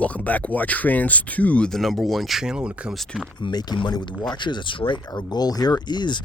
Welcome back, watch fans, to the #1 channel when it comes to making money with watches. That's right. Our goal here is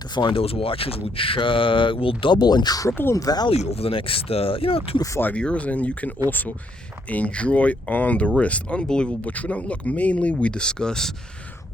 to find those watches which will double and triple in value over the next 2 to 5 years, and you can also enjoy on the wrist. Unbelievable. But look, mainly we discuss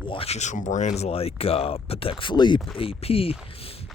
watches from brands like Patek Philippe, AP,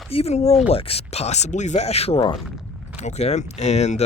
even Rolex, possibly Vacheron. Okay, and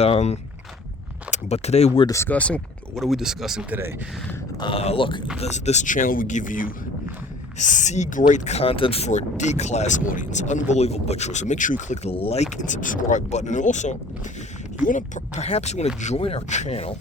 but today we're discussing. What are we discussing today? Look, this channel will give you C-grade content for a D-class audience. Unbelievable butcher. So make sure you click the like and subscribe button. And also, perhaps you want to join our channel,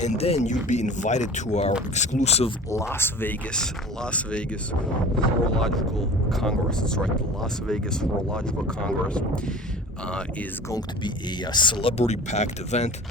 and then you'd be invited to our exclusive Las Vegas Horological Congress. That's right, the Las Vegas Horological Congress is going to be a celebrity-packed event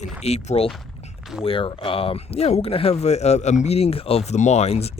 in April, where we're going to have a meeting of the minds,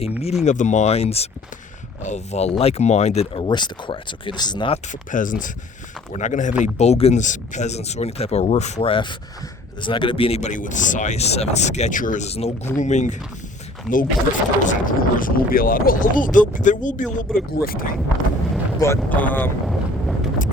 of like-minded aristocrats. Okay, this is not for peasants. We're not going to have any bogans, peasants, or any type of riffraff. There's not going to be anybody with size 7 Skechers. There's no grooming, no grifters and groomers will be allowed. Well, there will be a little bit of grifting, but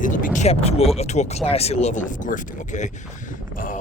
it'll be kept to a classy level of grifting. Okay.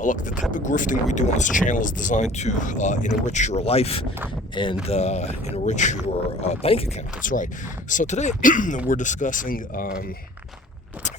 Look, the type of grifting we do on this channel is designed to enrich your life and enrich your bank account. That's right. So today we're discussing a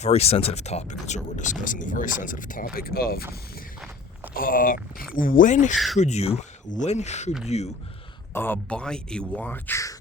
very sensitive topic. That's right. We're discussing a very sensitive topic of when should you buy a watch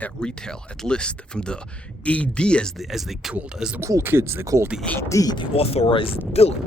at retail, at list, from the AD, as the cool kids, they call it the AD, the authorized dealer.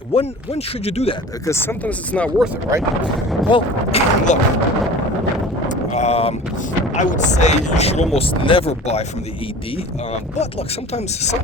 When should you do that? Because sometimes it's not worth it, right? Well, look, I would say you should almost never buy from the AD. But look, sometimes, the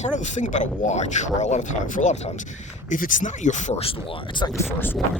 part of the thing about a watch, for a lot of times, if it's not your first watch,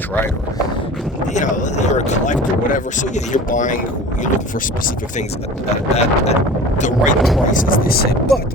right? Or, you're a collector, whatever. So yeah, you're looking for specific things at the right price, as they say. But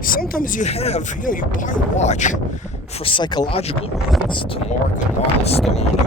sometimes you buy a watch for psychological reasons, to mark a milestone. You want to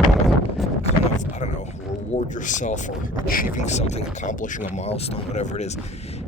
kind of, reward yourself for achieving something, accomplishing a milestone, whatever it is.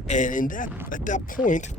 And at that point,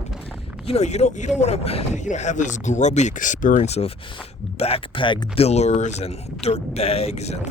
you don't want to have this grubby experience of backpack dealers and dirt bags and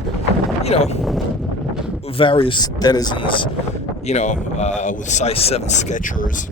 various denizens with size 7 Skechers,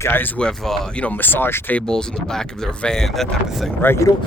guys who have massage tables in the back of their van, that type of thing, right? You don't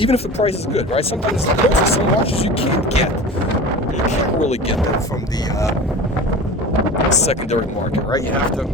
even if the price is good, right? Sometimes those are some watches you can't really get them from the secondary market, right? You have to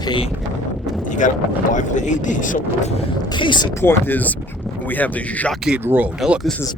pay. You got to buy for the AD. So case in point is we have the Jacquard Road. Now look, this is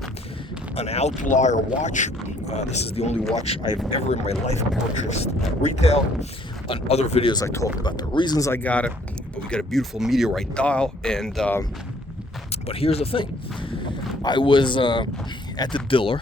an outlier watch. This is the only watch I've ever in my life purchased at retail. On other videos I talked about the reasons I got it, but we got a beautiful meteorite dial. And but here's the thing, I was at the dealer.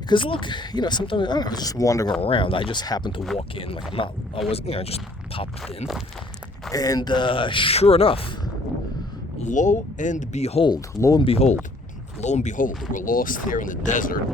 Because look, sometimes I was just wandering around. I just happened to walk in, I just popped in, and sure enough, lo and behold, we're lost here in the desert.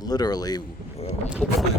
Literally. Hopefully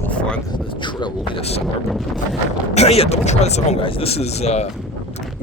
we'll find the trail will lead us somewhere. But yeah, don't try this at home, guys. This is we're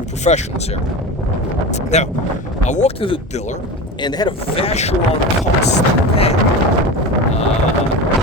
professionals here. Now, I walked into the dealer, and they had a Vacheron Constant,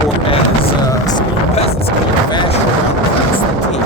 or as some of the peasants call it, Vacheron Constantine.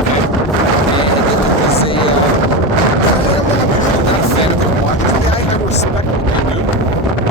Okay? And it was I'm not usually a fan of their watches. I respect what they do.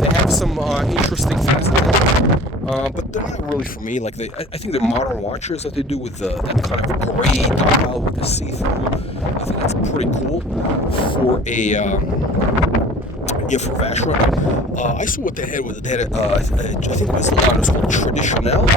They have some interesting things in there. But they're not really for me. Like I think they're modern watches that they do with that kind of gray dial with the see-through. I think that's pretty cool for for Vacheron. I saw what they had with it. They had I think it was the line was called Traditionnel,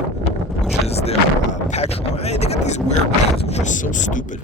which is their patrimony. They got these weird names, which are so stupid.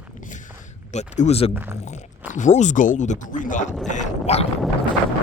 But it was a rose gold with a green dial, and wow,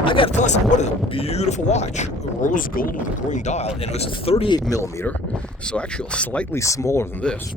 I gotta tell you something, what a beautiful watch. Rose gold with a green dial, and it was 38 millimeter, so actually slightly smaller than this.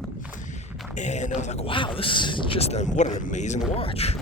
And I was like, wow, this is just what an amazing watch.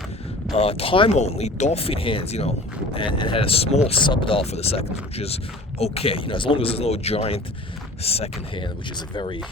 Time only, dolphin hands, and it had a small sub-dial for the seconds, which is okay, as long as there's no giant second hand, which is a very,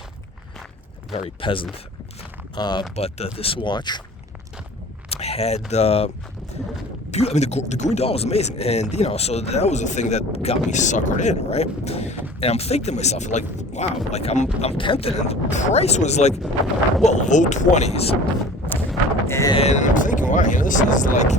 very peasant. But this watch had, the green dial was amazing, and so that was the thing that got me suckered in, right? And I'm thinking to myself, like, wow, like I'm tempted, and the price was like, well, low 20s. And I'm thinking, wow, this is like,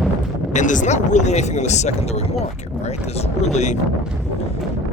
and there's not really anything in the secondary market, right? There's really,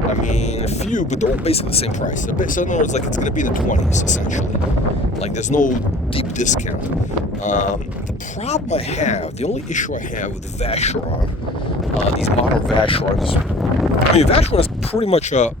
a few, but they're all basically the same price. So in other words, like, it's going to be in the 20s, essentially. Like, there's no deep discount. The problem I have, the only issue I have with the Vacheron, these modern Vacherons, Vacheron is pretty much a,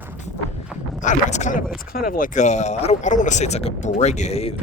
I don't know, it's kind of like a, I don't want to say it's like a Breguet,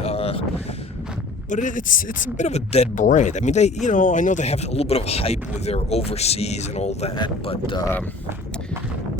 but it's a bit of a dead brand. I mean, they, I know they have a little bit of hype with their overseas and all that, but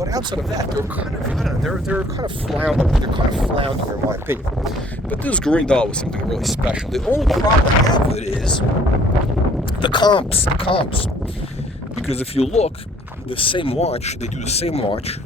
outside of that, they're kind of, I don't know, they're kind of floundering in my opinion. But this green dial was something really special. The only problem I have with it is the comps. Because if you look, the same watch, they do the same watch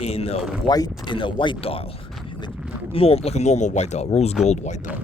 in a white dial, like a normal white dial, rose gold white dial.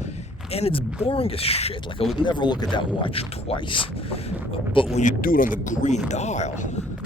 And it's boring as shit. Like, I would never look at that watch twice. But when you do it on the green dial,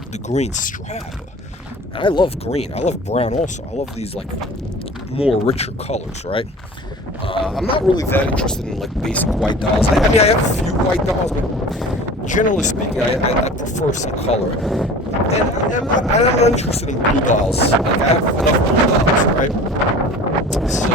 the green strap, and I love green. I love brown also. I love these, like, more richer colors, right? I'm not really that interested in, like, basic white dials. I have a few white dials, but generally speaking, I prefer some color. And I'm not interested in blue dials. Like, I have enough blue dials, right? So,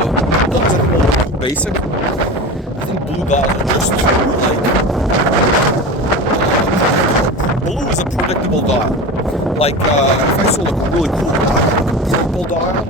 those are a little too basic. I think blue dials are just too, like, blue is a predictable dial. Like, if I saw, like, a really cool dial, like a purple dial,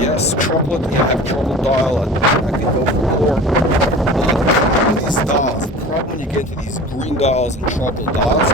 yes, chocolate, I have a chocolate dial, I could go for more. The problem with these dials, the problem when you get into these green dials and chocolate dials,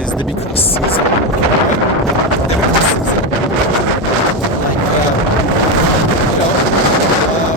is they become seasonal, right? They become seasonal. Like,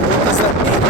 what does that mean?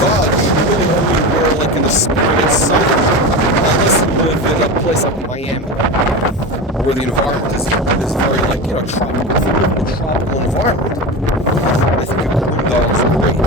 God, you really only wear, like, in the spring and summer, unless you live in a place like Miami, where the environment is very, like, tropical. If you live in a tropical environment, I think a green dial is great.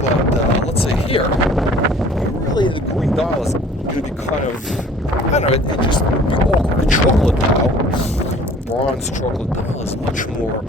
But let's say here, really the green dial is going to be kind of, I don't know, it just would be awkward. A chocolate dial, bronze chocolate dial is much more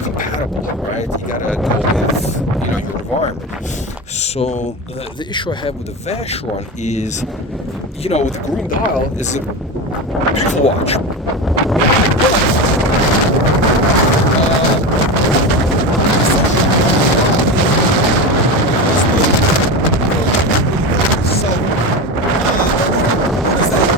compatible, right? You got to go with, your environment. So the issue I have with the Vacheron is, with the green dial, is a beautiful watch.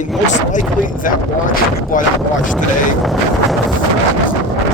Most likely that watch, if you buy that watch today,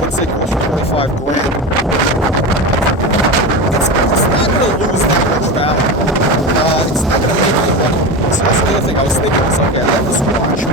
let's say it costs you 25 grand, it's not going to lose that much value. It's not going to make any money. So that's the other thing I was thinking. It's okay, I love this watch. The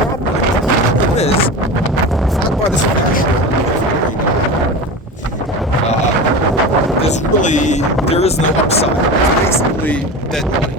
problem is, if I buy this there is no upside. It's basically dead money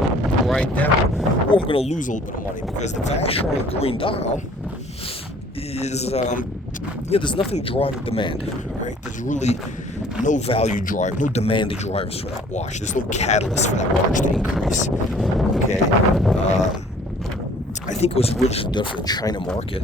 right now. Or I'm going to lose a little bit of money because the Vacheron green dial is, there's nothing driving demand, right? There's really no value drive, no demand drivers for that watch. There's no catalyst for that watch to increase, okay? I think it was originally done for the China market,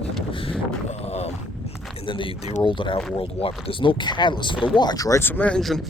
and then they rolled it out worldwide, but there's no catalyst for the watch, right? So imagine,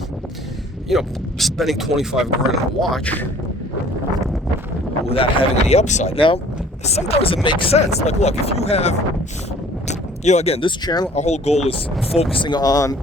spending 25 grand on a watch without having any upside. Now, sometimes it makes sense. Like, look, if you have, again, this channel, our whole goal is focusing on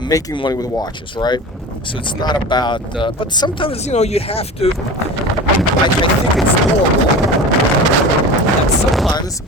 making money with watches, right? So it's not about, but sometimes, you have to, I think it's normal that sometimes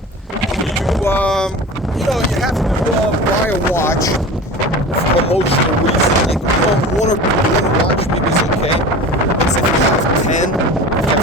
you have to buy a watch for emotional reasons. Like, one watch maybe is okay. Let's say if you have 10, if you have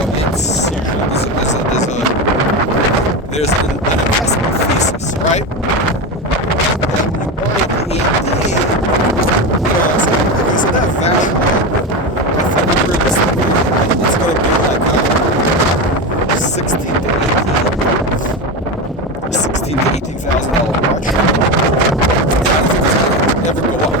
go up. In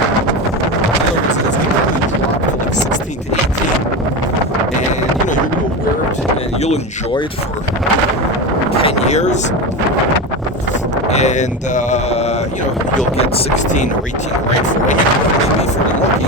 other words, it's going to probably drop to like 16 to 18. And, you know, you're going to wear it and you'll enjoy it for 10 years. And, you know, you'll get 16 or 18 grand for it. And you can actually be pretty lucky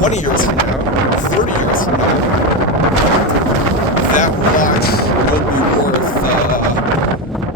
20 years from now, 30 years from now, that watch will be worth,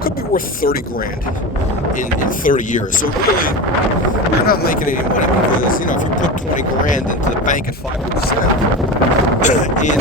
could be worth 30 grand in 30 years. So really, you're not making any money because, you know, if you put 20 grand into the bank at 5%, in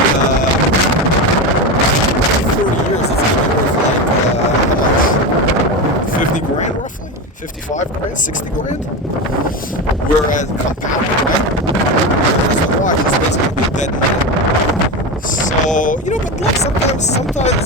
30 years, it's going to be worth like, how much? 50 grand roughly? 55 grand? 60 grand? Whereas compounded, right? Whereas the watch is basically dead money. So, you know, but look, sometimes,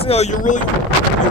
you know, you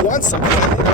want something, you know.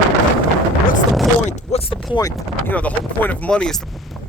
What's the point? You know, the whole point of money is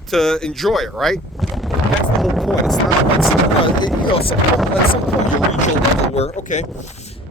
to enjoy it, right? That's the whole point. It's not, you know, at some point you reach a level where, okay,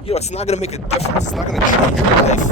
you know, it's not going to make a difference. It's not going to change your life.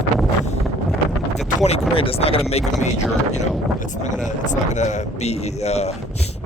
The 20 grand is not going to make a major, you know, it's not going to be, you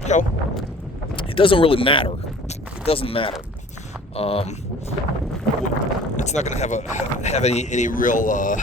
know, it doesn't really matter. It doesn't matter. It's not going to have any real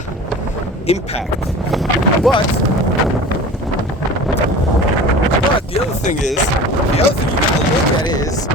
impact. But the other thing you got to look at is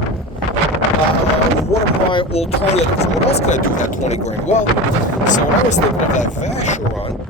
what are my alternatives? What else can I do with that 20 grand? Well, so when I was thinking of that Vacheron,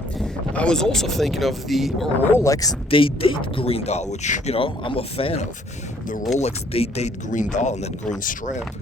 I was also thinking of the Rolex Day-Date green dial, which, you know, I'm a fan of. The Rolex Day-Date green dial and that green strap.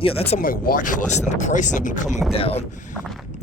Yeah, that's on my watch list, and the prices have been coming down.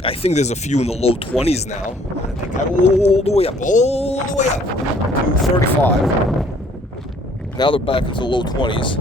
I think there's a few in the low 20s now. They got all the way up to 35. Now they're back into the low 20s.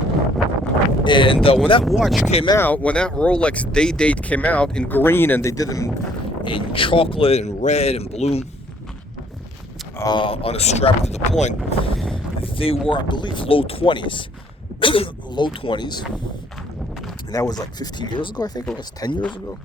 And when that watch came out, when that Rolex Day-Date came out in green, and they did them in chocolate and red and blue on a strap to the point, they were, I believe, low 20s. Low 20s. And that was like 15 years ago, I think it was 10 years ago.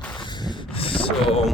So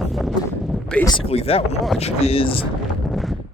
basically that watch is,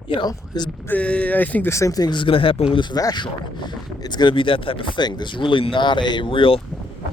you know, I think the same thing is going to happen with this Vacheron. It's going to be that type of thing. There's really not a real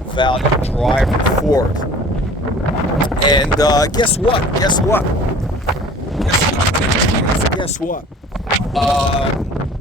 value driver for it. And guess what?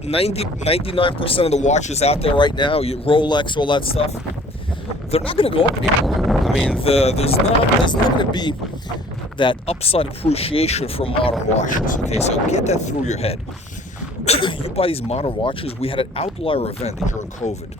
99% of the watches out there right now, Rolex, all that stuff, they're not going to go up anymore. I mean, there's not going to be that upside appreciation for modern watches. Okay, so get that through your head. You buy these modern watches. We had an outlier event during COVID.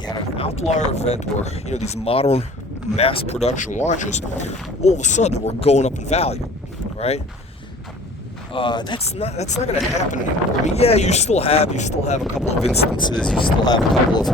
You had an outlier event where, you know, these modern mass production watches all of a sudden were going up in value, right? That's not going to happen anymore. I mean, yeah, you still have a couple of instances. You still have a couple of,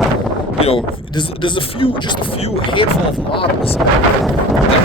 you know, there's a handful of models that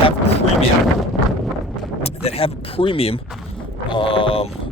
have a premium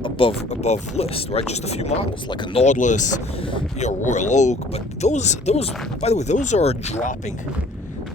above list, right? Just a few models, like a Nautilus, you know, Royal Oak. But those, by the way, those are dropping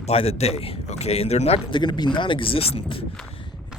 by the day. Okay, and they're going to be non-existent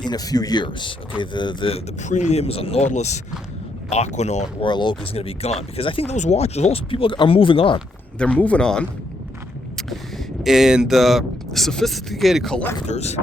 in a few years. Okay, the premiums on Nautilus, Aquanaut, Royal Oak is going to be gone, because I think those watches also, people are moving on. They're moving on, and sophisticated collectors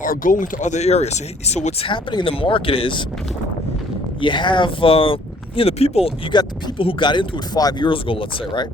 are going to other areas. So what's happening in the market is you have you got the people who got into it 5 years ago, let's say, right?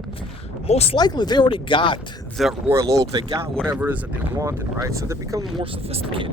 Most likely they already got their Royal Oak, they got whatever it is that they wanted, right? So they're becoming more sophisticated.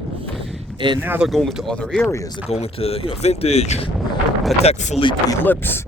And now they're going into other areas. They're going to, you know, vintage, Patek Philippe Ellipse.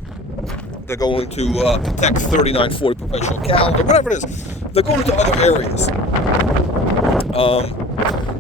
They're going to Patek 3940 perpetual calendar, whatever it is. They're going to other areas.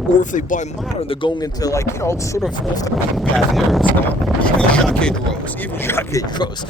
Or if they buy modern, they're going into, like, you know, sort of off the beaten path areas. You know, even Jacques Rose.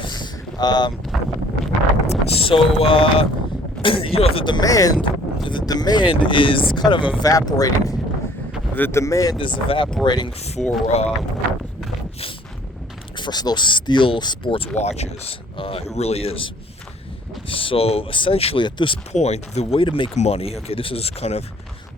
You know, the demand is kind of evaporating. The demand is evaporating for those steel sports watches. It really is. So essentially, at this point, the way to make money, okay, this is kind of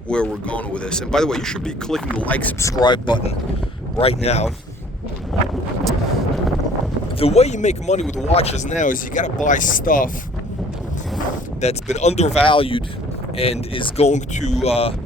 where we're going with this. And by the way, you should be clicking the like, subscribe button right now. the way you make money with watches now is you got to buy stuff that's been undervalued and is going to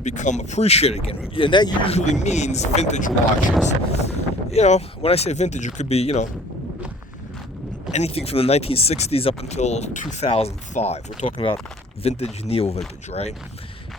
become appreciated again. And that usually means vintage watches. You know, when I say vintage, it could be, you know, anything from the 1960s up until 2005. We're talking about vintage, neo-vintage, right?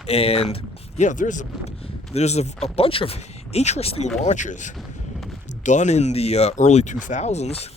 And, you know, there's a bunch of interesting watches done in the early 2000s,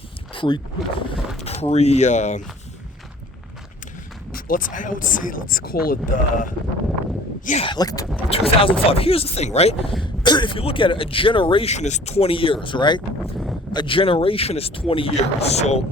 let's call it, like 2005. Here's the thing, right? If you look at it, a generation is 20 years, right? A generation is 20 years. So,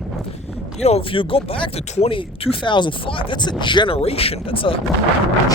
you know, if you go back to 2005, that's a generation. That's a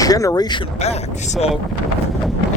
generation back. So,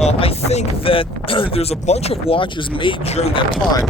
I think that there's a bunch of watches made during that time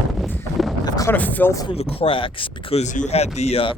that kind of fell through the cracks because you had the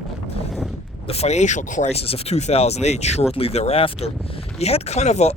financial crisis of 2008 shortly thereafter. You had kind of a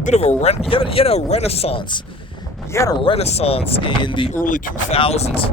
bit of you had a renaissance. You had a renaissance in the early 2000s.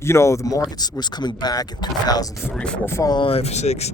You know, the market was coming back in 2003, 4, 5, 6.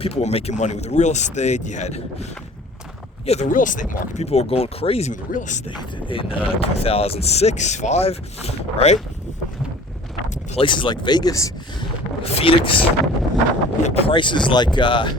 People were making money with the real estate. You had the real estate market. People were going crazy with the real estate in 2006, 5, right? Places like Vegas, Phoenix, prices like, I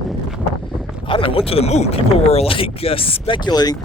don't know, went to the moon. People were like speculating.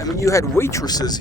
I mean, you had waitresses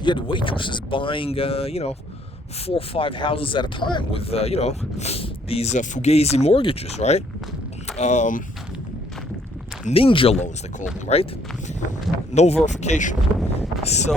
buying, 4 or 5 houses at a time with, these fugazi mortgages, right? Ninja loans, they called them, right? No verification. So,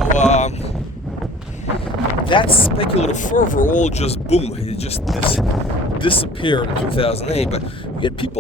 that speculative fervor all just boom, it just disappeared in 2008. But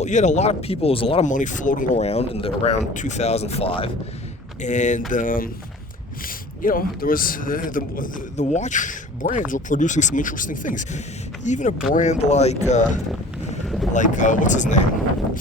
you had a lot of people, there was a lot of money floating around around 2005, and there was the watch brands were producing some interesting things. Even a brand like what's his name?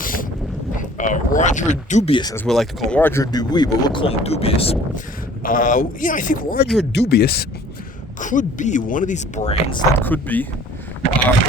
Roger Dubious, as we like to call him, Roger Dubuis, but we'll call him Dubious. I think Roger Dubious could be one of these brands that could be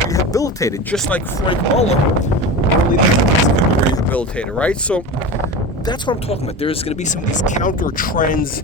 rehabilitated, just like Frank Muller, early 90s, could be rehabilitated, right? So that's what I'm talking about. There's going to be some of these counter trends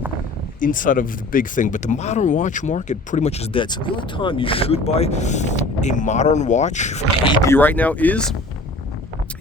inside of the big thing, but the modern watch market pretty much is dead. So the only time you should buy a modern watch from AD right now is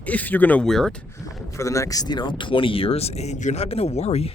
if you're going to wear it for the next 20 years, and you're not going to worry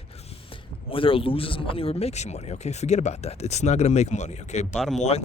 whether it loses money or it makes you money. Okay, forget about that. It's not going to make money. Okay, bottom line,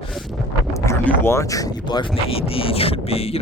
your new watch you buy from the AD, it should be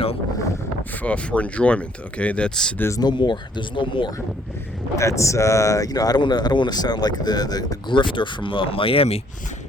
for enjoyment. Okay, there's no more. That's I don't want to sound like the grifter from Miami,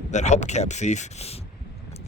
that hubcap thief,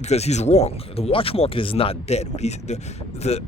because he's wrong. The watch market is not dead. The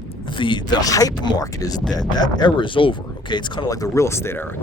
hype market is dead. That era is over. Okay, it's kind of like the real estate era.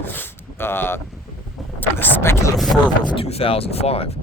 The speculative fervor of 2005,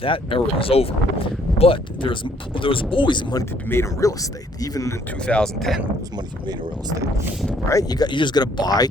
that era is over. But there was always money to be made in real estate. Even in 2010, there was money to be made in real estate. Right? You just got to buy.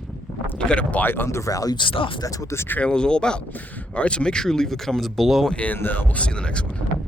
You got to buy undervalued stuff. That's what this channel is all about. All right, so make sure you leave the comments below, and we'll see you in the next one.